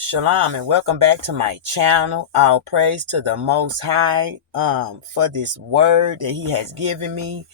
Shalom and welcome back to my channel. All praise to the Most High for this word that He has given me.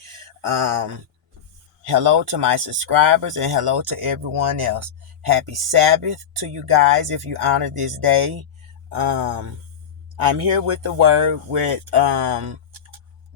Hello to my subscribers and hello to everyone else. Happy Sabbath to you guys if you honor this day. I'm here with the word with the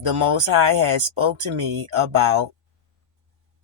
Most High has spoke to me about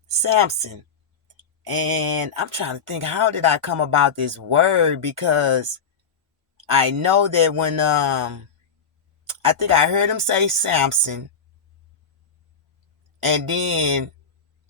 Samson. And I'm trying to think, how did I come about this word? Because I know that when I think I heard him say Samson, and then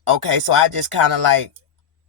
okay, so I just kind of like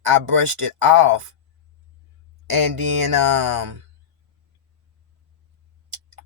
I brushed it off, and then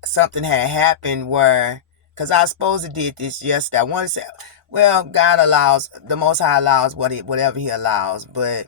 something had happened where because I was supposed to did this yesterday. I want to say, well, God allows, the Most High allows whatever He allows, but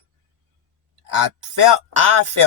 I felt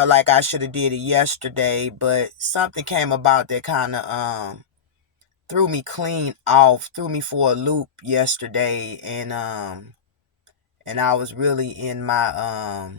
like I should have did it yesterday, but something came about that kind of threw me clean off, threw me for a loop yesterday, and I was really in my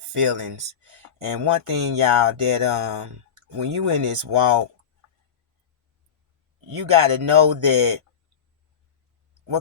feelings. And one thing, y'all, that when you in this walk, you gotta know that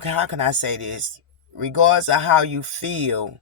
how can I say this? Regardless of how you feel,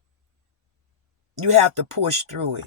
you have to push through it.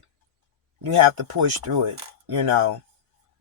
You have to push through it, you know.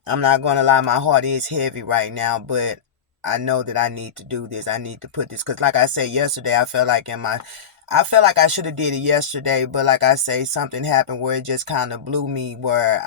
I'm not gonna lie, my heart is heavy right now, but I know that I need to do this. I need to put this, because like I said yesterday, I felt like I should have did it yesterday, but like I say, something happened where it just kind of blew me, where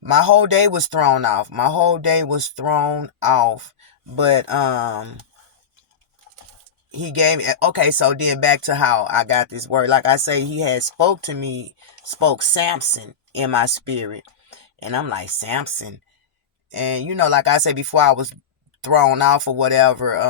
my whole day was thrown off. My whole day was thrown off. But he gave me, okay, so then back to how I got this word. Like I say, he had spoke Samson in my spirit. And I'm like, Samson. And like I said before, I was thrown off or whatever.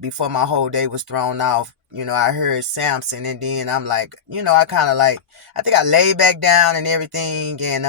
Before my whole day was thrown off, I heard Samson, and then I'm like, I kind of like, I think I laid back down and everything, and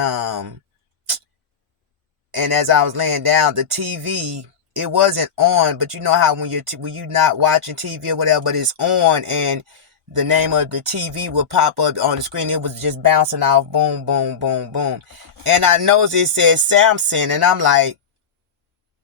as I was laying down, the TV, it wasn't on, but you know how when you're not watching TV or whatever, but it's on, and the name of the TV would pop up on the screen. It was just bouncing off, boom, boom, boom, boom. And I noticed it said Samson, and I'm like,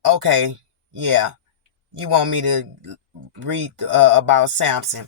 okay, yeah, you want me to read about Samson.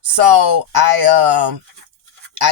So I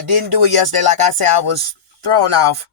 didn't do it yesterday. Like I said, I was thrown off.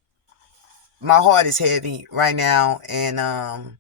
My heart is heavy right now, and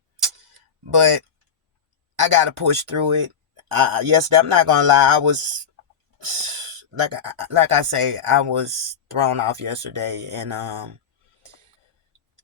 but I gotta push through it. Yesterday, I'm not gonna lie, I was like I say, I was thrown off yesterday, and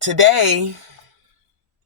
today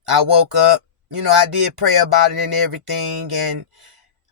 I woke up. I did pray about it and everything, and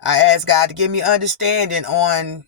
I asked God to give me understanding on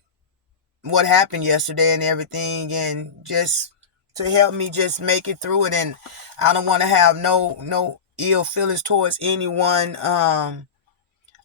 what happened yesterday and everything, and just to help me just make it through it. And I don't want to have no ill feelings towards anyone. I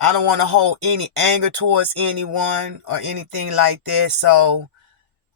don't want to hold any anger towards anyone or anything like that. So,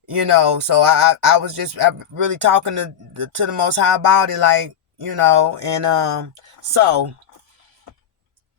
so I was just really talking to the Most High about it, like, and so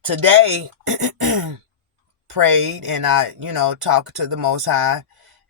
today prayed, and I, talked to the Most High,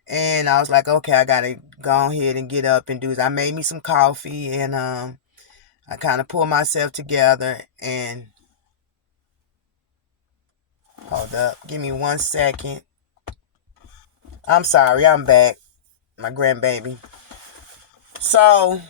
and I was like, okay, I gotta go ahead and get up and do this. I made me some coffee, and I kind of pulled myself together, and hold up, give me 1 second. I'm sorry, I'm back. My grandbaby. So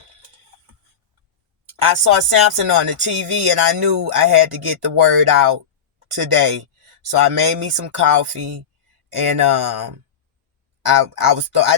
I saw Samson on the TV, and I knew I had to get the word out today. So I made me some coffee, and I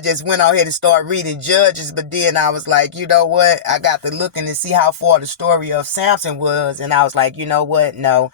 just went out here to start reading Judges, but then I was like, you know what? I got to looking to see how far the story of Samson was, and I was like, you know what? No,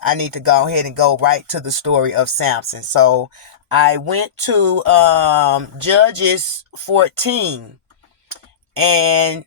I need to go ahead and go right to the story of Samson. So I went to Judges 14, and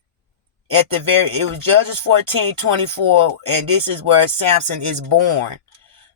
it was Judges 14:24, and this is where Samson is born.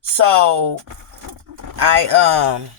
So I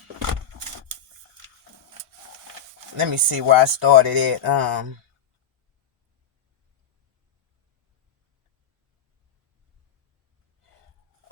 let me see where I started at.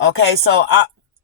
Okay, so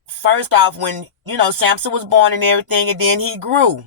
first off, when Samson was born and everything, and then he grew.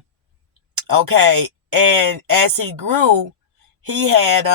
Okay, and as he grew, he had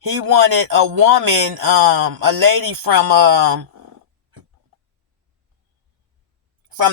he wanted a woman, a lady from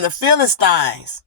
the Philistines,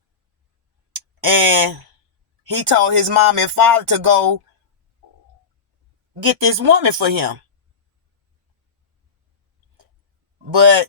and he told his mom and father to go get this woman for him. But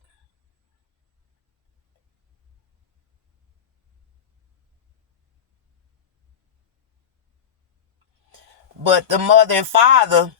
the mother and father,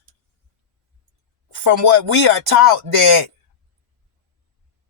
from what we are taught, that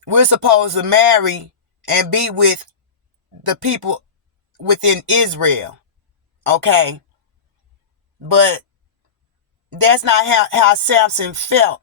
we're supposed to marry and be with the people within Israel. Okay? But that's not how Samson felt.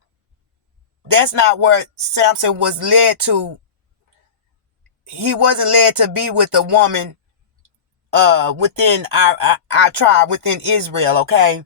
That's not where Samson was led to. He wasn't led to be with a woman within our tribe, within Israel, okay?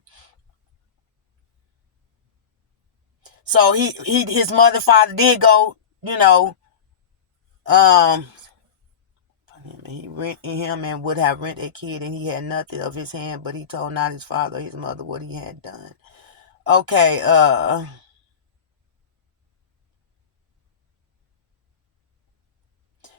So his mother and father did go, um he rent him and would have rent a kid, and he had nothing of his hand, but he told not his father or his mother what he had done. Okay,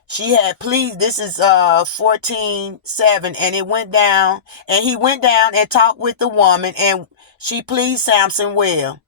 she had pleased, this is 14:7, and it went down, and he went down and talked with the woman, and she pleased Samson well.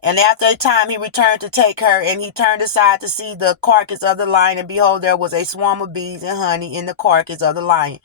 And after a time he returned to take her, and he turned aside to see the carcass of the lion, and behold, there was a swarm of bees and honey in the carcass of the lion.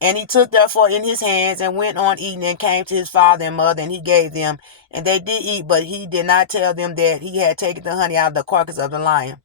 And he took therefore in his hands and went on eating, and came to his father and mother, and he gave them, and they did eat, but he did not tell them that he had taken the honey out of the carcass of the lion.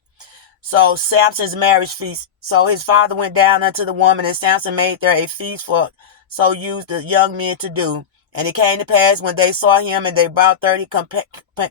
So Samson's marriage feast. So his father went down unto the woman, and Samson made there a feast, for so used the young men to do. And it came to pass, when they saw him, and they brought 30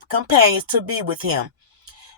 companions to be with him.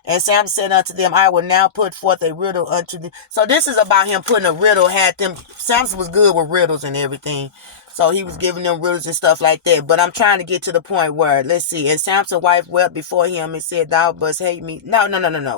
And Samson said unto them, I will now put forth a riddle unto them. So this is about him putting a riddle. Samson was good with riddles and everything. So he was giving them riddles and stuff like that. But I'm trying to get to the point where, let's see. And Samson's wife wept before him and said, thou dost hate me. No.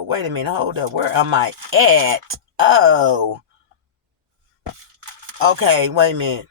Wait a minute. Hold up. Where am I at? Oh. Okay. Wait a minute.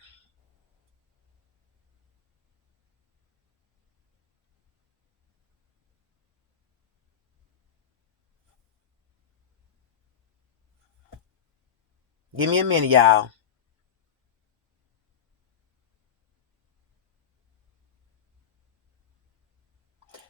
Give me a minute, y'all.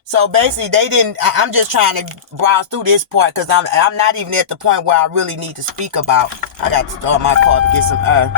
So basically, they didn't. I'm just trying to browse through this part, because I'm not even at the point where I really need to speak about. I got to start my car to get some air.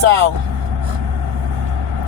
So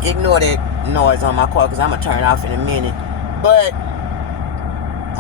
ignore that noise on my car, because I'm gonna turn it off in a minute. But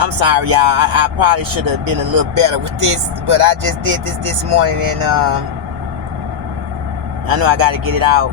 I'm sorry, y'all. I probably should have been a little better with this, but I just did this morning, and I know I got to get it out.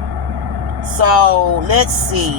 So let's see.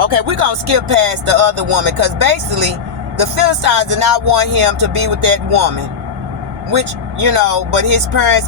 Okay, we're gonna skip past the other woman, because basically the Philistines did not want him to be with that woman, which, but his parents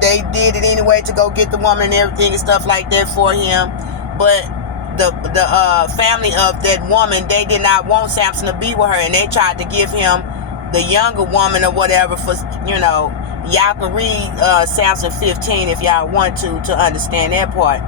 they did it anyway to go get the woman and everything and stuff like that for him. But the family of that woman, they did not want Samson to be with her, and they tried to give him the younger woman or whatever for, y'all can read Samson 15 if y'all want to understand that part.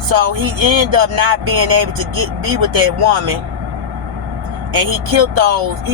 So he ended up not being able to be with that woman, and he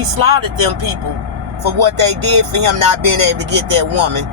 slaughtered them people for what they did for him not being able to get that woman.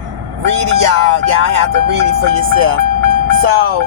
Read it, y'all. Y'all have to read it for yourself. So,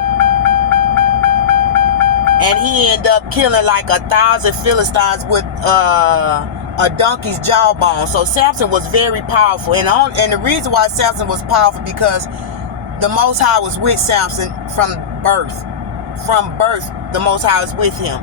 and he ended up killing like 1,000 Philistines with a donkey's jawbone. So Samson was very powerful, and the reason why Samson was powerful, because the Most High was with Samson from birth. From birth, the Most High was with him.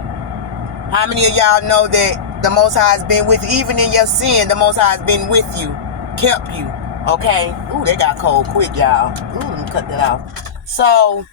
How many of y'all know that the Most High has been with you? Even in your sin, the Most High has been with you, kept you. Okay? Ooh, they got cold quick, y'all. Ooh, let me cut that off. So,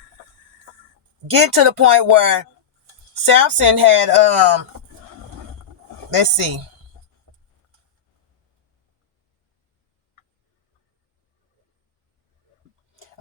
get to the point where Samson had, let's see.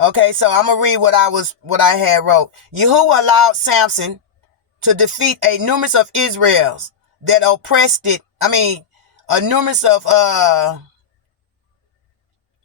Okay, so I'm gonna read what I had wrote. Yahuah allowed Samson to defeat a numerous of Israel's that oppressed it. A numerous of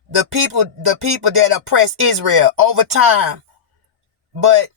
the people that oppressed Israel over time. But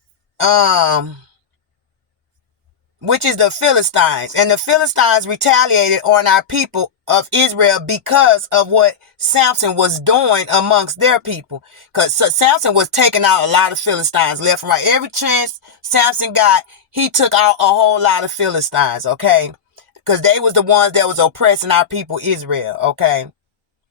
which is the Philistines. And the Philistines retaliated on our people of Israel because of what Samson was doing amongst their people. Because Samson was taking out a lot of Philistines left and right. Every chance Samson got, he took out a whole lot of Philistines, okay? Because they was the ones that was oppressing our people Israel, okay?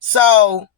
So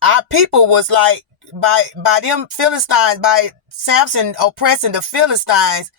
our people was like, by them Philistines, by Samson oppressing the Philistines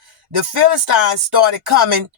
started coming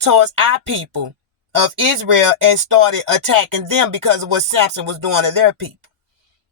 towards our people of Israel and started attacking them because of what Samson was doing to their people.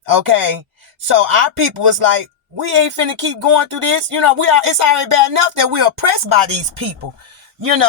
Okay? So our people was like, we ain't finna keep going through this. It's already bad enough that we're oppressed by these people. And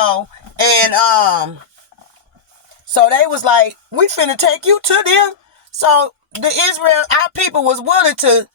so they was like, we finna take you to them. So our people was willing to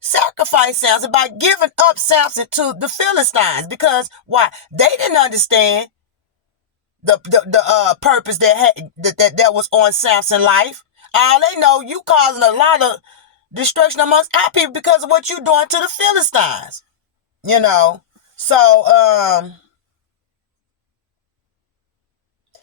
sacrifice Samson by giving up Samson to the Philistines. Because why? They didn't understand the purpose that was on Samson's life. All they know, you causing a lot of destruction amongst our people because of what you doing to the Philistines.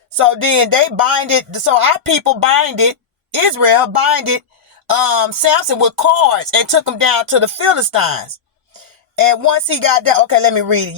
So then they binded. So our people binded Israel, binded Samson with cords and took him down to the Philistines. And once he got down, okay, let me read it.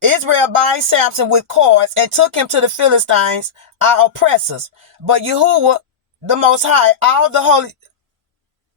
Israel bind Samson with cords and took him to the Philistines, our oppressors. But Yahuah, the Most High, all the holy...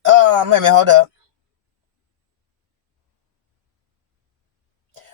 hold up.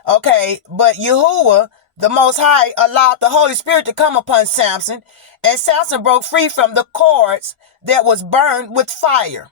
Okay, but Yahuah, the Most High, allowed the Holy Spirit to come upon Samson, and Samson broke free from the cords that was burned with fire.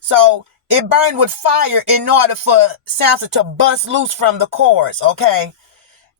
So it burned with fire in order for Samson to bust loose from the cords, okay?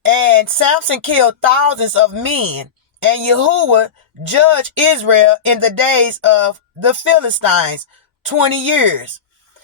And Samson killed thousands of men, and Yahuah judged Israel in the days of the Philistines, 20 years.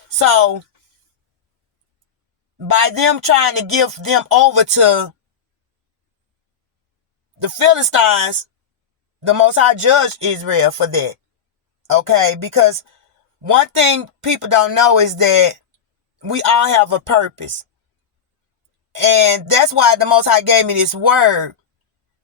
So by them trying to give them over to the Philistines, the Most High judged Israel for that. Okay? Because one thing people don't know is that we all have a purpose. And that's why the Most High gave me this word,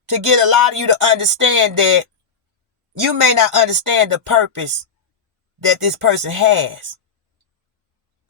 to get a lot of you to understand that you may not understand the purpose that this person has.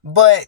But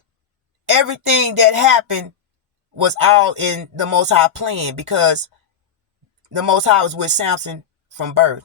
everything that happened was all in the Most High plan, because the Most High was with Samson from birth.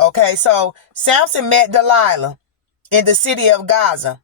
Okay, so Samson met Delilah in the city of Gaza.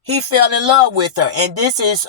He fell in love with her. And this is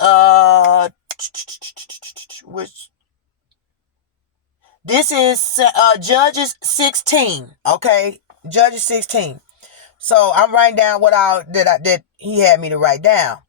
Judges 16. Okay, Judges 16. So I'm writing down what that he had me to write down.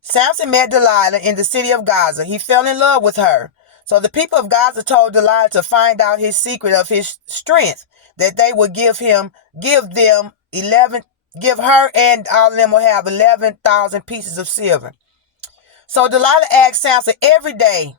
Samson met Delilah in the city of Gaza. He fell in love with her. So the people of Gaza told Delilah to find out his secret of his strength, that they would give her and all of them will have 11,000 pieces of silver. So Delilah asked Samson every day.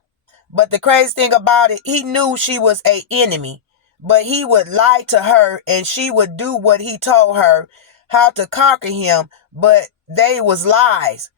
But the crazy thing about it, he knew she was an enemy. But he would lie to her, and she would do what he told her, how to conquer him. But they was lies.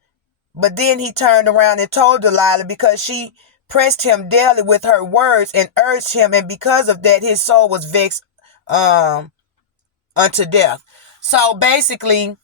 But then he turned around and told Delilah, because she pressed him daily with her words and urged him, and because of that his soul was vexed unto death. So basically,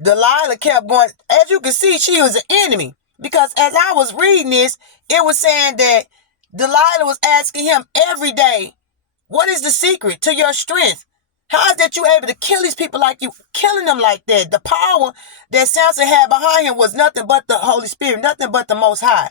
Delilah kept going. As you can see, she was an enemy, because as I was reading this, it was saying that Delilah was asking him every day, what is the secret to your strength? How is that you able to kill these people like you, killing them like that? The power that Samson had behind him was nothing but the Holy Spirit, nothing but the Most High.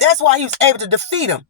That's why he was able to defeat him.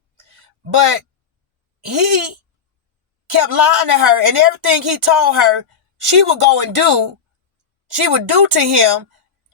But he kept lying to her, and everything he told her, she would go and do. She would do to him,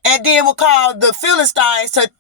and then would call the Philistines to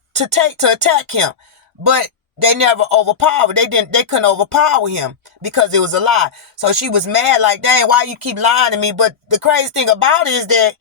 attack him. But they never overpowered. They couldn't overpower him because it was a lie. So she was mad, like, dang, why you keep lying to me? But the crazy thing about it is that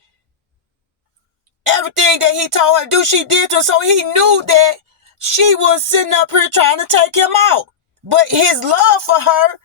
everything that he told her to do, she did to him. So he knew that she was sitting up here trying to take him out. But his love for her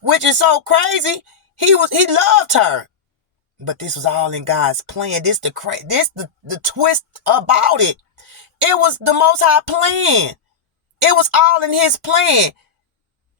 which is so crazy. He loved her. But this was all in God's plan. This the twist about it. It was the Most High plan. It was all in his plan.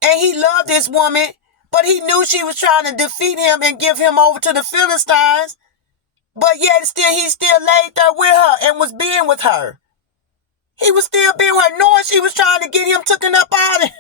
And he loved this woman, but he knew she was trying to defeat him and give him over to the Philistines. But yet he still laid there with her and was being with her. He was still being with her, knowing she was trying to get him taken up out of it.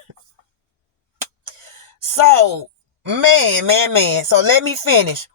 So, man. So let me finish.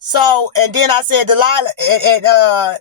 So, and then I said, Delilah,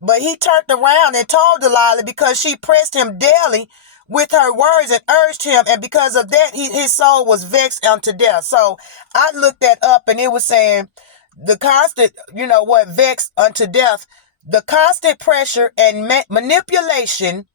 but he turned around and told Delilah because she pressed him daily with her words and urged him. And because of that, his soul was vexed unto death. So I looked that up and it was saying the constant, vexed unto death, the constant pressure and manipulation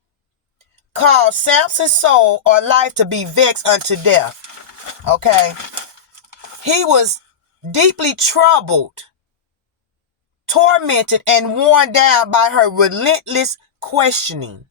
caused Samson's soul or life to be vexed unto death. Okay. He was deeply troubled, tormented, and worn down by her relentless questioning.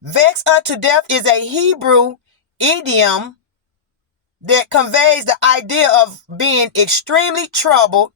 Vexed unto death is a Hebrew idiom that conveys the idea of being extremely troubled,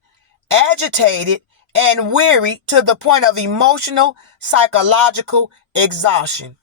agitated, and weary to the point of emotional, psychological exhaustion.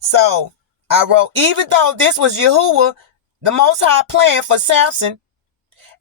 So I wrote, even though this was Yahuah, the Most High plan for Samson,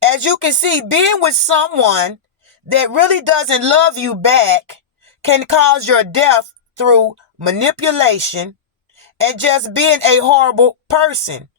as you can see, being with someone that really doesn't love you back can cause your death through manipulation and just being a horrible person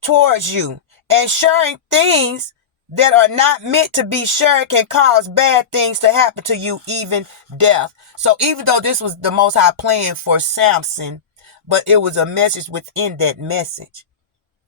towards you. And sharing things that are not meant to be shared can cause bad things to happen to you, even death. So even though this was the Most High plan for Samson, but it was a message within that message.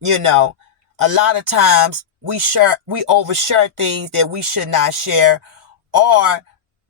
A lot of times we overshare things that we should not share, or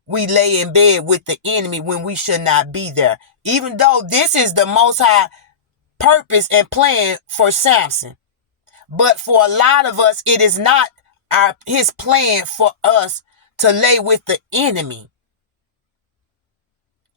we lay in bed with the enemy when we should not be there. Even though this is the Most High purpose and plan for Samson. But for a lot of us, it is not his plan for us to lay with the enemy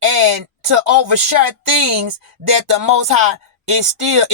and to overshare things that the Most High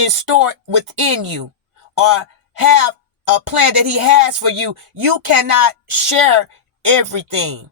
stored within you, or have a plan that he has for you. You cannot share everything.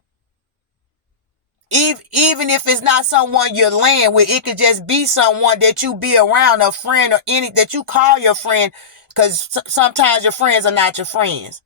Even if it's not someone you're laying with, it could just be someone that you be around, a friend or any that you call your friend, because sometimes your friends are not your friends.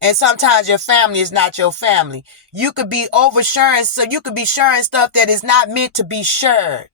And sometimes your family is not your family. You could be oversharing, so you could be sharing stuff that is not meant to be shared.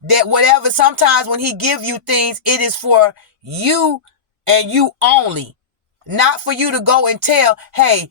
That whatever, sometimes when he give you things, it is for you and you only. Not for you to go and tell, hey,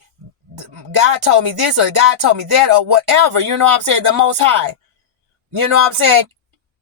God told me this or God told me that or whatever. You know what I'm saying? The Most High. You know what I'm saying?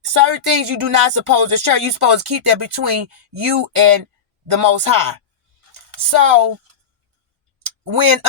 Certain things you do not supposed to share. You're supposed to keep that between you and the Most High. So when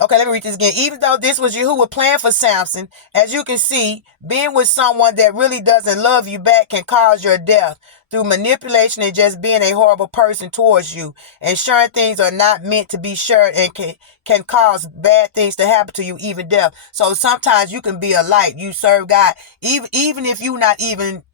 okay, let me read this again. Even though this was Yahuah plan for Samson, as you can see, being with someone that really doesn't love you back can cause your death through manipulation and just being a horrible person towards you. And sharing things are not meant to be shared and can cause bad things to happen to you, even death. So sometimes you can be a light. You serve God, even if you're not even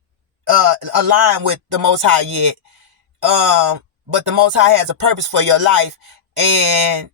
aligned with the Most High yet. But the Most High has a purpose for your life, and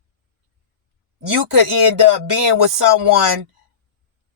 you could end up being with someone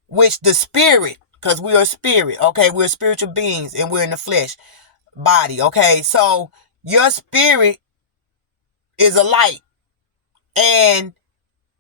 which the spirit, because we are spirit, okay? We're spiritual beings and we're in the flesh body, okay? So your spirit is a light, and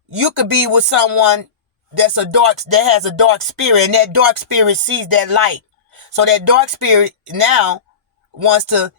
you could be with someone that has a dark spirit, and that dark spirit sees that light. So that dark spirit now wants to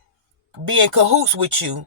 be in cahoots with you,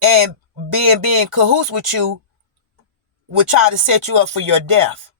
and being in cahoots with you would try to set you up for your death.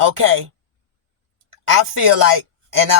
Okay. I feel like, and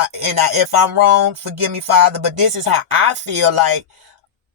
if I'm wrong, forgive me, Father, but this is how I feel like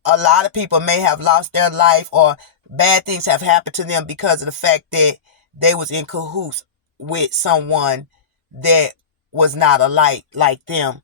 a lot of people may have lost their life, or bad things have happened to them because of the fact that they was in cahoots with someone that was not a light like them,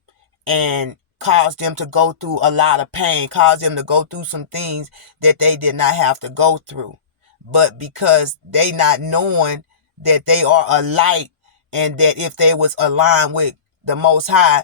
and caused them to go through a lot of pain, caused them to go through some things that they did not have to go through. But because they not knowing that they are a light, and that if they was aligned with the Most High,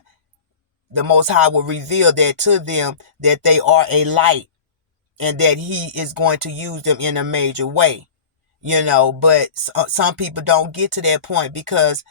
the Most High will reveal that to them, that they are a light and that he is going to use them in a major way. But some people don't get to that point because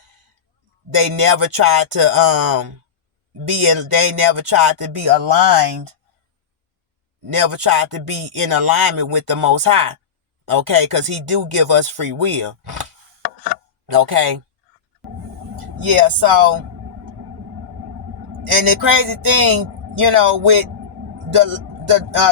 they never tried to they never tried to be aligned, never tried to be in alignment with the Most High. Okay, because he do give us free will. Okay. Yeah, so, and the crazy thing, with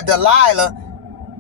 Delilah,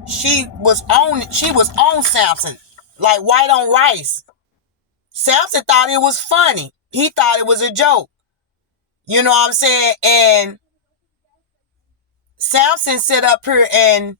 she was on Samson, like white on rice. Samson thought it was funny. He thought it was a joke. You know what I'm saying? And Samson sat up there and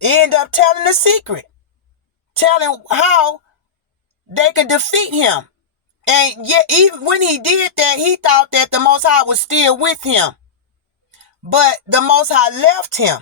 ended up telling the secret, telling how they could defeat him. And yet, even when he did that, he thought that the Most High was still with him. But the Most High left him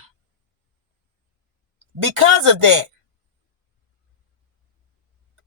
because of that.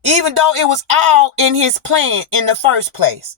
Even though it was all in his plan in the first place.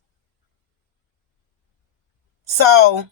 So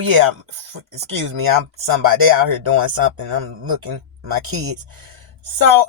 yeah, excuse me, I'm somebody, they out here doing something. I'm looking at my kids. So,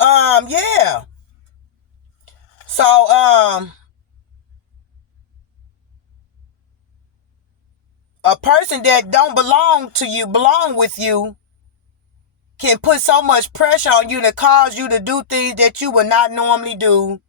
yeah. So, a person that don't belong with you, can put so much pressure on you to cause you to do things that you would not normally do.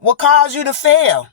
Will cause you to fail.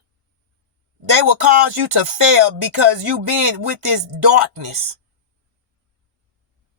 They will cause you to fail because you been with this darkness.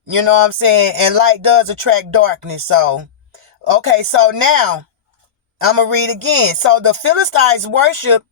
You know what I'm saying? And light does attract darkness. So, okay, so now I'm going to read again. So the Philistines worship,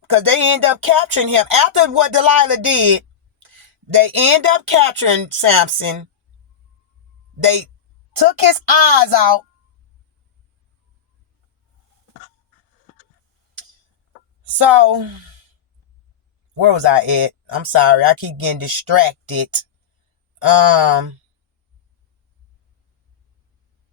because they end up capturing him. After what Delilah did, they end up capturing Samson. They took his eyes out. So, where was I at? I'm sorry, I keep getting distracted.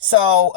So,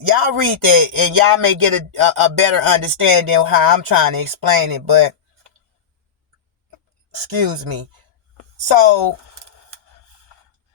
y'all read that and y'all may get a better understanding of how I'm trying to explain it, but excuse me. So,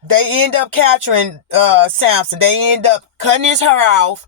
they end up capturing Samson. They end up cutting his hair off,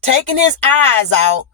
taking his eyes out,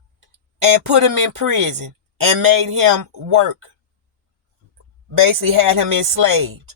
and put him in prison and made him work. Basically had him enslaved.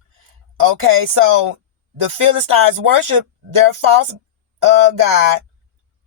Okay, so the Philistines worship their false god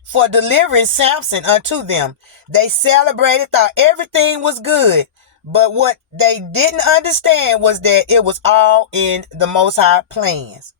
for delivering Samson unto them. They celebrated, thought everything was good. But what they didn't understand was that it was all in the Most High plans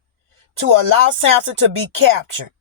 to allow Samson to be captured.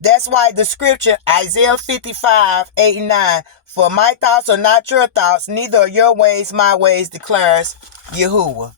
That's why the scripture, Isaiah 55, 8 and 9, for my thoughts are not your thoughts, neither are your ways my ways, declares Yahuah.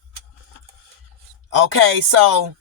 Okay, so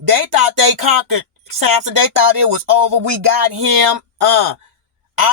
they thought they conquered Samson. They thought it was over. We got him. Our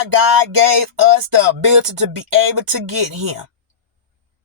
God gave us the ability to be able to get him.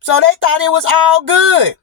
So they thought it was all good.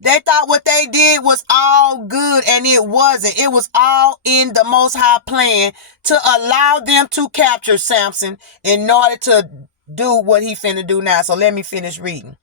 They thought what they did was all good, and it wasn't. It was all in the Most High plan to allow them to capture Samson in order to do what he finna do now. So let me finish reading.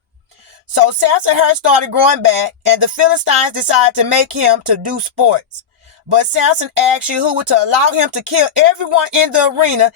So Samson's hair started growing back, and the Philistines decided to make him to do sports. But Samson asked Yahuah to allow him to kill everyone in the arena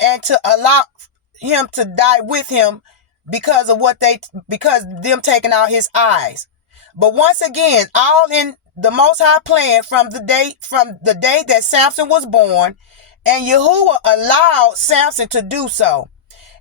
and to allow him to die with him because them taking out his eyes. But once again, all in the Most High plan from the day that Samson was born, and Yahuah allowed Samson to do so.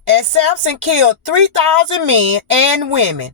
And Samson killed 3,000 men and women.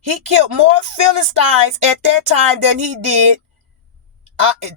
He killed more Philistines at that time than he did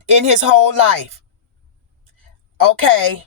in his whole life. Okay.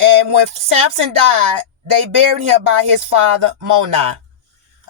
And when Samson died, they buried him by his father, Monah.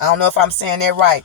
I don't know if I'm saying that right.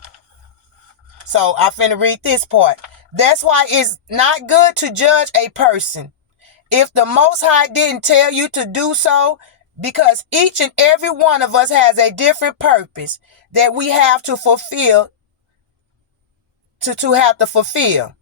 So I'm finna read this part. That's why it's not good to judge a person If the Most High didn't tell you to do so, because each and every one of us has a different purpose that we have to fulfill, to have to fulfill.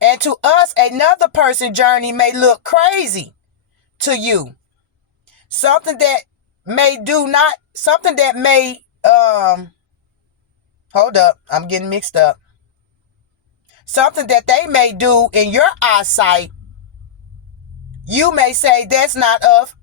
And to us, another person's journey may look crazy to you. Something that may hold up, I'm getting mixed up. Something that they may do in your eyesight, you may say that's not of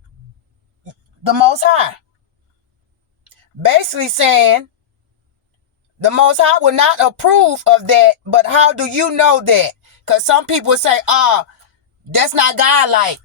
the Most High. Basically saying the Most High will not approve of that, but how do you know that? Because some people say, that's not God-like.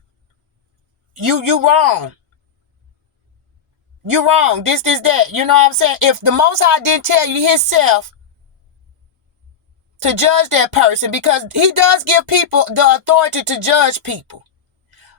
You wrong. You wrong. This, that. You know what I'm saying? If the Most High didn't tell you himself to judge that person, because he does give people the authority to judge people.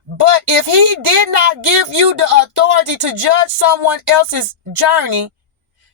But if he did not give you the authority to judge someone else's journey,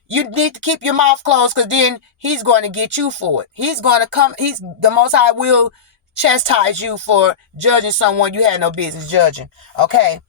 you need to keep your mouth closed, because then he's going to get you for it. He's going to come. The Most High will chastise you for judging someone you had no business judging. Okay?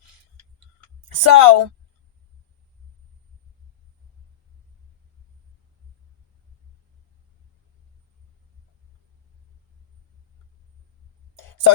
So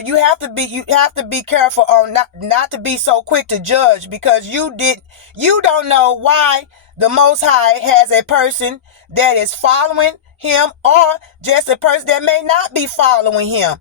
you have to be careful on not to be so quick to judge, because you don't know why the Most High has a person that is following him, or just a person that may not be following him.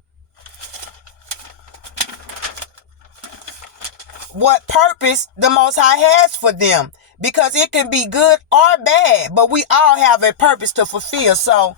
What purpose the Most High has for them, because it can be good or bad, but we all have a purpose to fulfill. So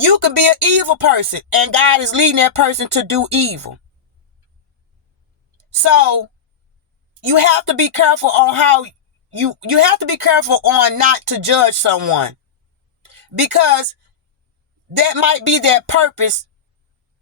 you could be an evil person, and God is leading that person to do evil. So you have to be careful on how you have to be careful on not to judge someone, because that might be their purpose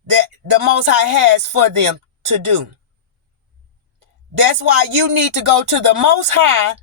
that the Most High has for them to do. That's why you need to go to the Most High,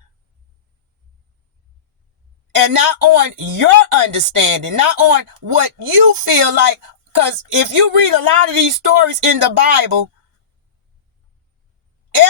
and not on your understanding, not on what you feel like. Because if you read a lot of these stories in the Bible,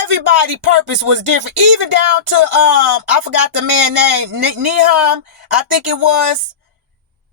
everybody's purpose was different. Even down to, I forgot the man's name, Nahum, I think it was,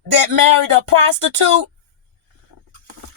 that married a prostitute.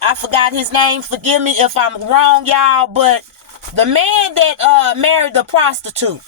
I forgot his name. Forgive me if I'm wrong, y'all. But the man that married the prostitute,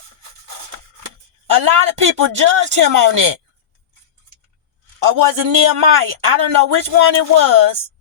a lot of people judged him on it. Or was it Nehemiah? I don't know which one it was.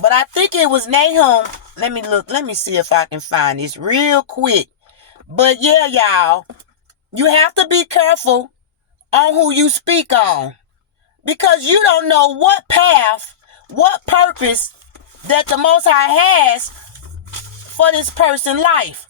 But I think it was Nahum. Let me look. Let me see if I can find this real quick. But yeah, y'all, you have to be careful on who you speak on, because you don't know what path, what purpose that the Most High has for this person's life.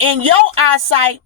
In your eyesight,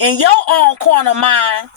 in your own corner mind,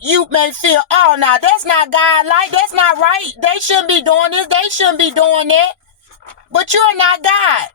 you may feel, oh, now that's not God-like, that's not right. They shouldn't be doing this, they shouldn't be doing that. But you're not God.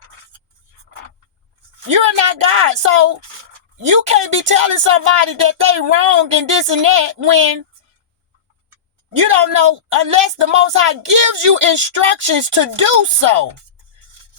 You're not God. So you can't be telling somebody that they wrong and this and that when you don't know, unless the Most High gives you instructions to do so.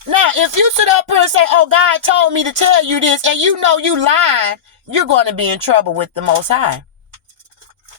Now, if you sit up here and say, oh, God told me to tell you this, and you know you lying, you're going to be in trouble with the Most High.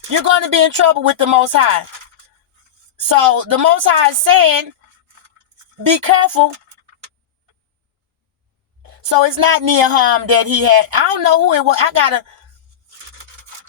You're going to be in trouble with the Most High. So the Most High is saying, be careful. So it's not Nahum that he had. I don't know who it was.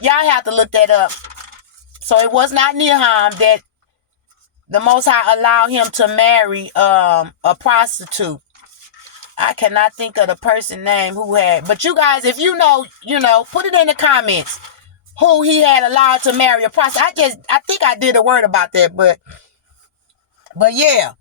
Y'all have to look that up. So it was not Nahum that the Most High allowed him to marry a prostitute. I cannot think of the person's name who had. But you guys, if you know, put it in the comments who he had allowed to marry a prostitute. I think I did a word about that, but yeah.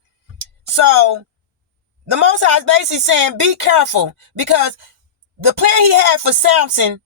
So the Most High is basically saying, be careful, because the plan he had for Samson,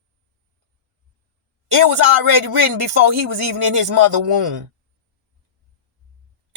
it was already written before he was even in his mother's womb.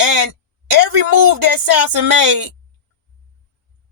And every move that Samson made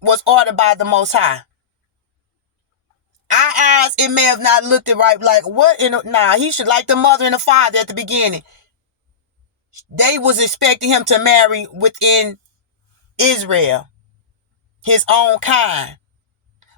was ordered by the Most High. our eyes, it may have not looked it right. Like, what in nah, he should, like the mother and the father at the beginning. They was expecting him to marry within Israel, his own kind.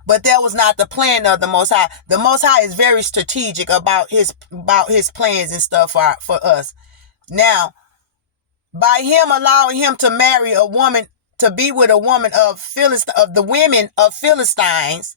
But that was not the plan of the Most High. The Most High is very strategic about his plans and stuff for us. Now, by him allowing him to marry a woman, to be with a woman of the women of Philistines,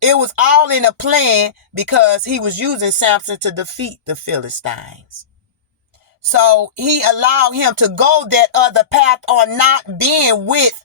it was all in a plan because he was using Samson to defeat the Philistines. So he allowed him to go that other path on not being with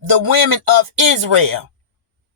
the women of Israel.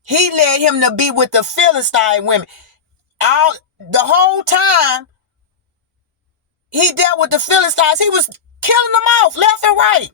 He led him to be with the Philistine women. The whole time he dealt with the Philistines, he was killing them off left and right.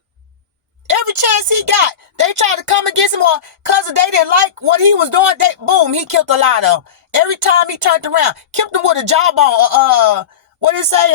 Every chance he got, they tried to come against him, or because they didn't like what he was doing, boom, he killed a lot of them. Every time he turned around, killed them with a jawbone. What did it say?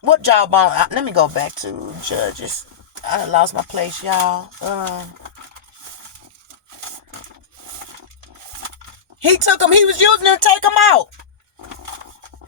What jawbone? Let me go back to Judges. I lost my place, y'all. He took them. He was using them to take them out.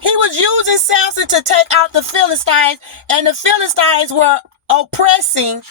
He was using Samson to take out the Philistines, and the Philistines were oppressing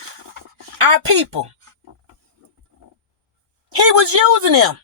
our people. He was using them.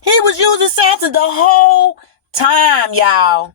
He was using Samson the whole time, y'all.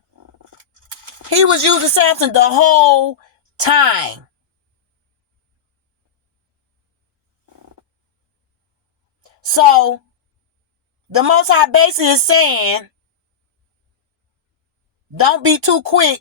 He was using Samson the whole time. So, the Most High basically is saying, don't be too quick.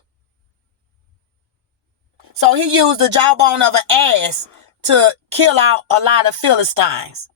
So he used the jawbone of an ass to kill out a lot of Philistines.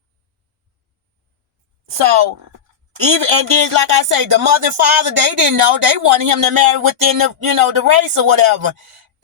So, and then, like I say, the mother and father, they didn't know. They wanted him to marry within the race or whatever.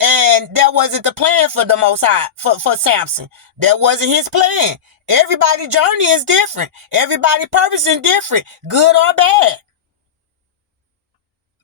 And that wasn't the plan for the Most High, for Samson. That wasn't his plan. Everybody's journey is different. Everybody's purpose is different, good or bad.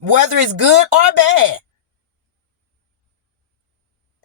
Whether it's good or bad.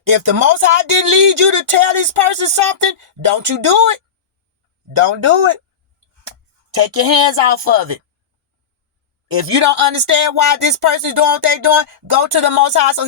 If the Most High didn't lead you to tell this person something, don't you do it. Don't do it. Take your hands off of it. If you don't understand why this person is doing what they're doing, go to the Most High so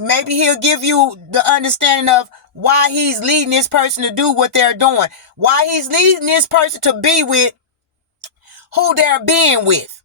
maybe he'll give you the understanding of why he's leading this person to do what they're doing. Why he's leading this person to be with who they're being with.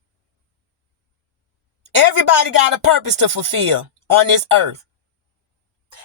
Everybody got a purpose to fulfill on this earth.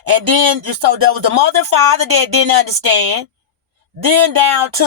And then, so there was the mother and father that didn't understand. Then down to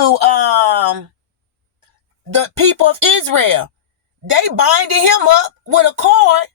the people of Israel. They binded him up with a cord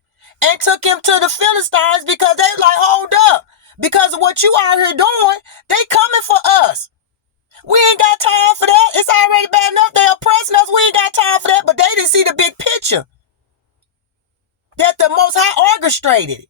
and took him to the Philistines because they like, hold up. Because of what you out here doing, they coming for us. We ain't got time for that. It's already bad enough. They oppressing us. We ain't got time for that. But they didn't see the big picture. That the Most High orchestrated.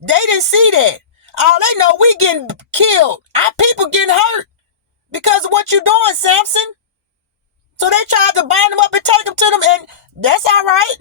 They didn't see that. All they know, we getting killed. Our people getting hurt because of what you doing, Samson. So they tried to bind them up and take them to them, and that's all right.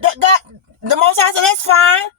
The Most High said, that's fine.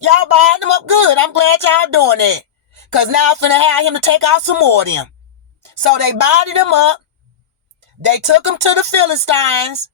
Y'all bind them up good. I'm glad y'all doing that. Because now I'm finna have him to take out some more of them. So they binded them up. They took them to the Philistines.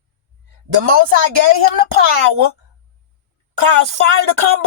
The Most High gave him the power. Caused fire to come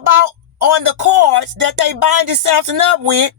about on the cords that they binded Samson up with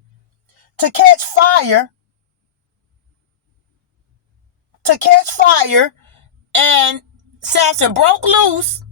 to catch fire. And Samson broke loose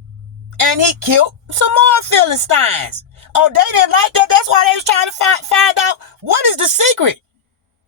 and he killed some more Philistines. Oh, they didn't like that. That's why they was trying to find out what is the secret.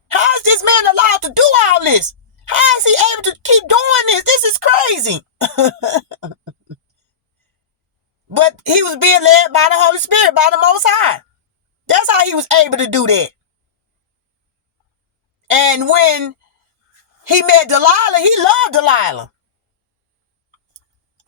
How is this man allowed to do all this? How is he able to keep doing this? This is crazy. But he was being led by the Holy Spirit, by the Most High. That's how he was able to do that. And when he met Delilah, he loved Delilah.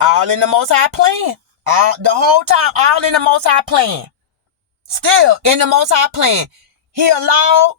All in the Most High plan. The whole time, all in the Most High plan. Still in the Most High plan. He allowed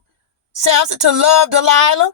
Samson to love Delilah.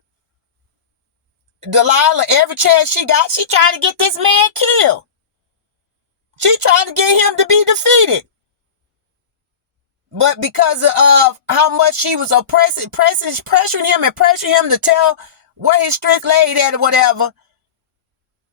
Delilah, every chance she got, she trying to get this man killed. She trying to get him to be defeated. But because of how much she was pressuring him to tell where his strength laid at or whatever,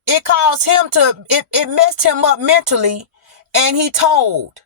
it caused him to, it messed him up mentally. And he told.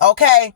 Okay?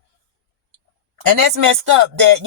And that's messed up that,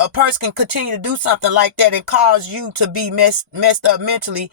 a person can continue to do something like that and cause you to be messed up mentally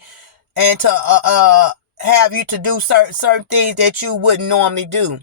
and to have you to do certain things that you wouldn't normally do.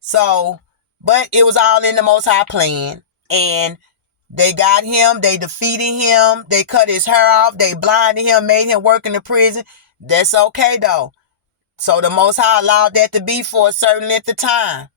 So, but it was all in the Most High plan. And they got him. They defeated him. They cut his hair off. They blinded him, made him work in the prison. That's okay, though. So the Most High allowed that to be for a certain length of time.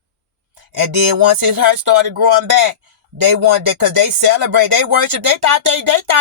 And then once his hair started growing back, they wanted that because they celebrate, they worship. They thought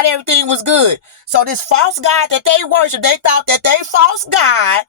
everything was good. So this false God that they worship, they thought that they false God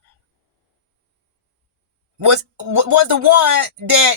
was the one that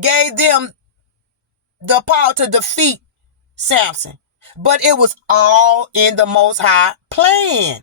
gave them the power to defeat Samson. But it was all in the Most High plan.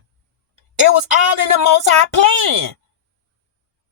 It was all in the Most High plan.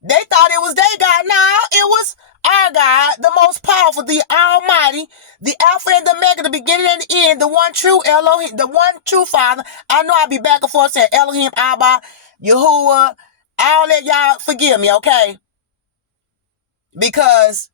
They thought it was their God. Now it was our God, the most powerful, the Almighty, the Alpha and the Omega, the beginning and the end, the one true Elohim, the one true Father. I know I'll be back and forth saying Elohim, Abba, Yahuah, all that. Y'all forgive me, okay? Because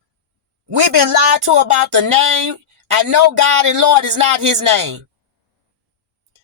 we've been lied to about the name. I know God and Lord is not his name.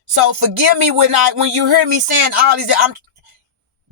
So forgive me when you hear me saying all these.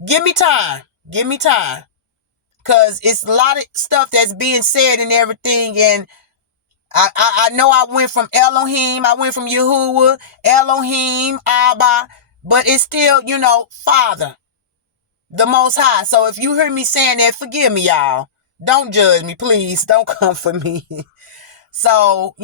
Give me time. Give me time. Because it's a lot of stuff that's being said and everything. And I know I went from Elohim. I went from Yahuah, Elohim, Abba. But it's still, Father, the Most High. So if you hear me saying that, forgive me, y'all. Don't judge me, please. Don't come for me. So,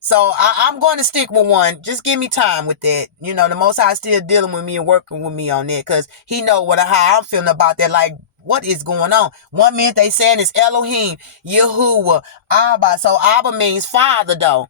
so I'm going to stick with one. Just give me time with that. The Most High still dealing with me and working with me on that because he know how I'm feeling about that. Like, what is going on? 1 minute they saying it's Elohim, Yahuah, Abba. So Abba means Father, though.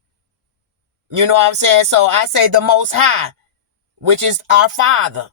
You know what I'm saying? So I say the Most High, which is our Father.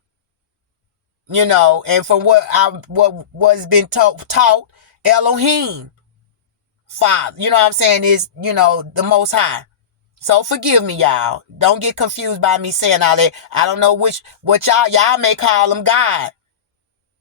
And from what's been taught, Elohim, Father. You know what I'm saying? Is, the Most High. So forgive me, y'all. Don't get confused by me saying all that. I don't know what y'all may call him God.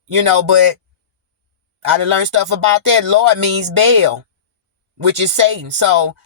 But I done learned stuff about that. Lord means Baal, which is Satan. So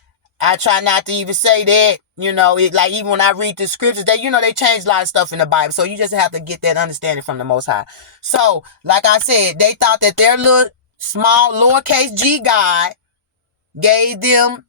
I try not to even say that. Like even when I read the scriptures, they change a lot of stuff in the Bible. So you just have to get that understanding from the Most High. So, like I said, they thought that their little small lowercase g God gave them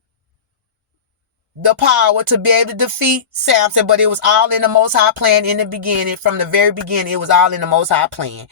the power to be able to defeat Samson, but it was all in the Most High plan in the beginning. From the very beginning, it was all in the Most High plan.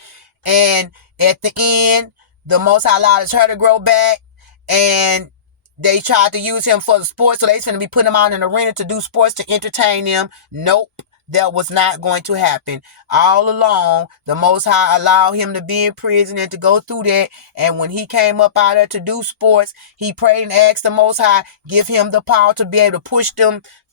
And at the end, the Most High allowed his hair to grow back, and they tried to use him for the sports, so they's going to be putting him out in the arena to do sports to entertain them. Nope. That was not going to happen. All along, the Most High allowed him to be in prison and to go through that. And when he came up out there to do sports, he prayed and asked the Most High, give him the power to be able to push them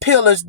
pillars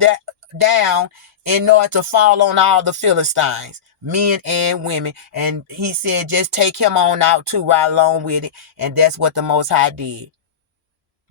down in order to fall on all the Philistines, men and women. And he said, just take him on out too, right along with it. And that's what the Most High did.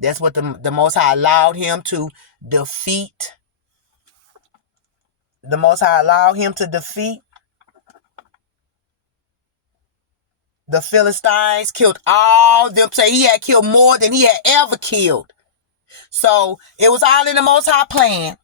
That's what the Most High allowed him to defeat. The Most High allowed him to defeat the Philistines, killed all them. Say he had killed more than he had ever killed. So it was all in the Most High plan.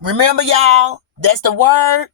Remember, y'all, that's the word.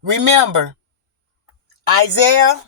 Remember, Isaiah,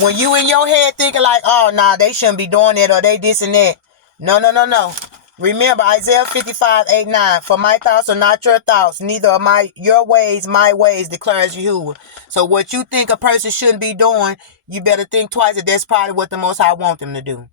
when you in your head thinking like, oh, nah, they shouldn't be doing that or they this and that. No. Remember Isaiah 55:8-9. For my thoughts are not your thoughts, neither are your ways my ways, declares Yahuah. So what you think a person shouldn't be doing, you better think twice that that's probably what the Most High want them to do.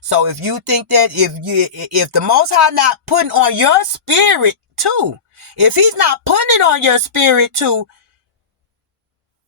So if you think that if the Most High not putting on your spirit too, if he's not putting it on your spirit to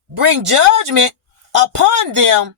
bring judgment upon them,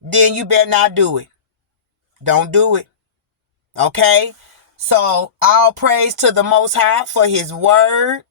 then you better not do it. Don't do it. Okay? So all praise to the Most High for his word.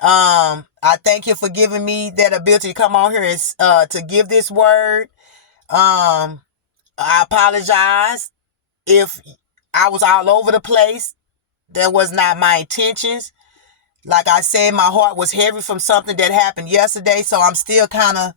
I thank you for giving me that ability to come on here and to give this word. I apologize if I was all over the place. That was not my intentions. Like I said, my heart was heavy from something that happened yesterday, so I'm still kind of,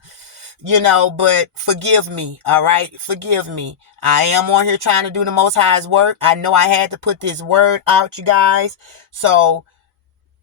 but forgive me, all right? Forgive me. I am on here trying to do the Most High's work. I know I had to put this word out, you guys. So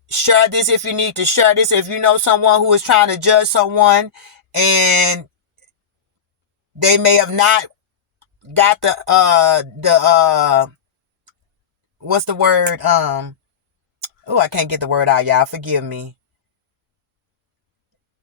share this if you need to share this. If you know someone who is trying to judge someone and they may have not got what's the word? I can't get the word out, y'all. Forgive me.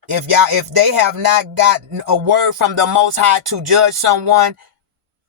If they have not gotten a word from the Most High to judge someone,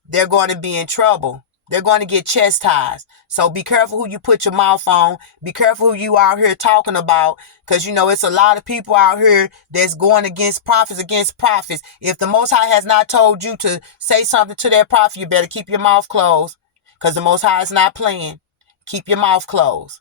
they're going to be in trouble. They're going to get chastised. So be careful who you put your mouth on. Be careful who you out here talking about. Because, it's a lot of people out here that's going against prophets. If the Most High has not told you to say something to that prophet, you better keep your mouth closed. Because the Most High is not playing. Keep your mouth closed.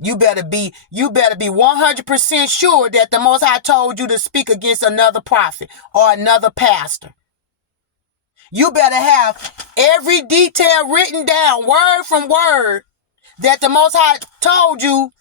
You better be 100% sure that the Most High told you to speak against another prophet or another pastor. You better have every detail written down, word from word, that the Most High told you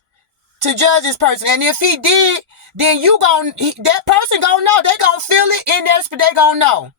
to judge this person. And if he did, then that person gonna know. They gonna feel it in their spirit. They gonna know.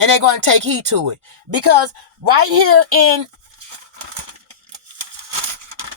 And they're gonna take heed to it. Because right here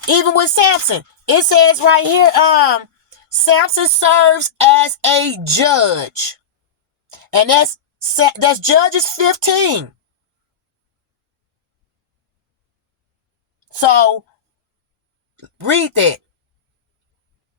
even with Samson, it says right here, Samson serves as a judge. And that's Judges 15. So, read that.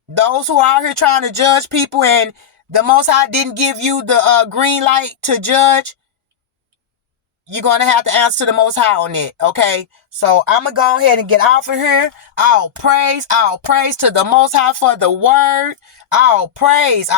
Those who are out here trying to judge people and the Most High didn't give you the green light to judge, you're going to have to answer the Most High on it, okay? So, I'm going to go ahead and get off of here. All praise to the Most High for the word. All praise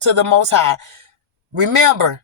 to the Most High. Remember,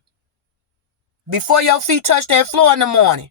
before your feet touch that floor in the morning,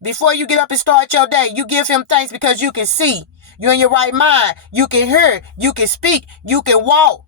before you get up and start your day, you give him thanks because you can see. You're in your right mind. You can hear. You can speak. You can walk.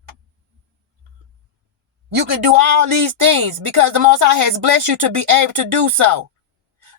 You can do all these things because the Most High has blessed you to be able to do so.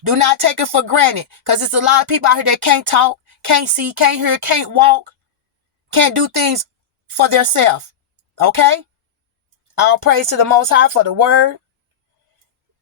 Do not take it for granted because it's a lot of people out here that can't talk, can't see, can't hear, can't walk, can't do things for themselves. Okay? All praise to the Most High for the word.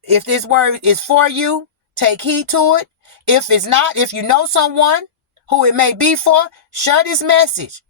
If this word is for you, take heed to it. If it's not, if you know someone who it may be for, share this message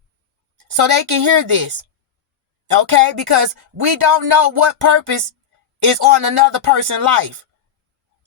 so they can hear this. Okay? Because we don't know what purpose is on another person's life.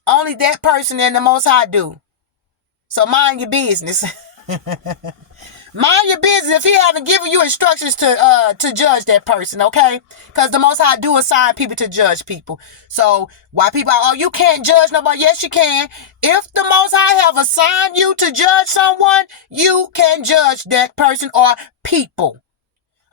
Only that person and the Most High do. So mind your business. Mind your business if he haven't given you instructions to judge that person, okay? Because the Most High do assign people to judge people. So why people are, you can't judge nobody? Yes, you can. If the Most High have assigned you to judge someone, you can judge that person or people,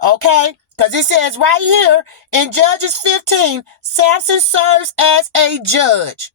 okay? Because it says right here in Judges 15, Samson serves as a judge.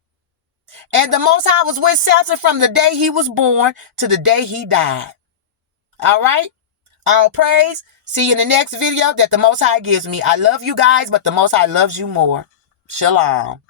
And the Most High was with Samson from the day he was born to the day he died. All right? All praise. See you in the next video that the Most High gives me. I love you guys, but the Most High loves you more. Shalom.